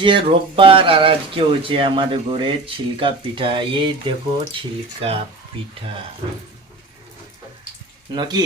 আজকে রোববার আর আজকে হচ্ছে আমাদের ঘরে ছিলকা পিঠা। এই দেখো ছিলকা পিঠা নাকি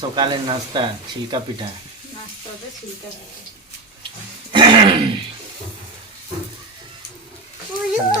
সকালের নাস্তা ছিলকা পিঠা।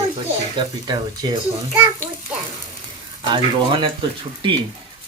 দেখো ছিলকা পিঠা হচ্ছে এখন। আজ রোহনের তো ছুটি,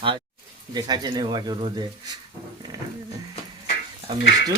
আজ দেখাচ্ছে নেই ওকে রোদে। আর মিষ্টু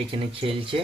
এইখানে খেলছে।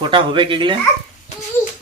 কটা হবে কেগুলা?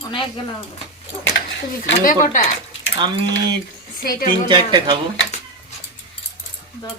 অনেকগুলো হবে। তুমি খাবে কটা? আমি 3-4টা খাবো।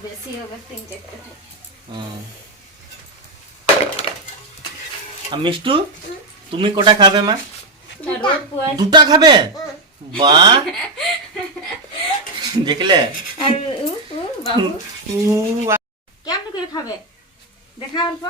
বেশি হবে 3-4টা। আর মিষ্টু তুমি কটা খাবে মা? 2টা। 2টা খাবে? বাহ, দেখলে? বাবু কেমন করে খাবে দেখাও অল্প।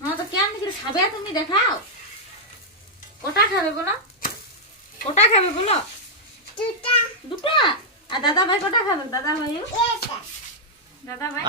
হ্যাঁ তো কেমন করে খাবে তুমি দেখাও। কটা খাবে বলো? কটা খাবে বলো? 2টা। আর দাদা ভাই কটা খাবে? দাদা ভাই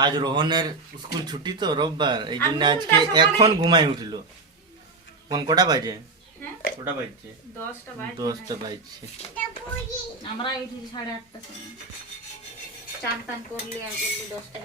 আজ রোহনের স্কুল ছুটি তো রোববার, এই জন্য আজকে এখন ঘুমাই উঠলো। কোন কটা বাজে? কটা বাজছে? 10টা বাজছে। আমরা উঠেছি 8:30টার সময়। চান টান করলি আর করলি 10টা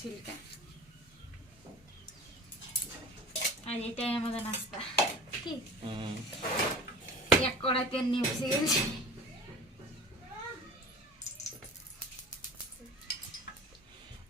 ছিলকা। আর এটাই আমাদের নাস্তা। কি এক কড়াই তেল নিয়ে বসে গেছে।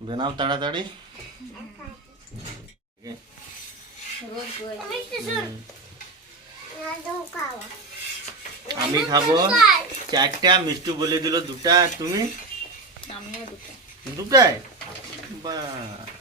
বানাও তাড়াতাড়ি। আমি খাবো 4টা, মিষ্টু বলে দিল 2টা, তুমি? আমিও 2টা। 2টায়? বাহ।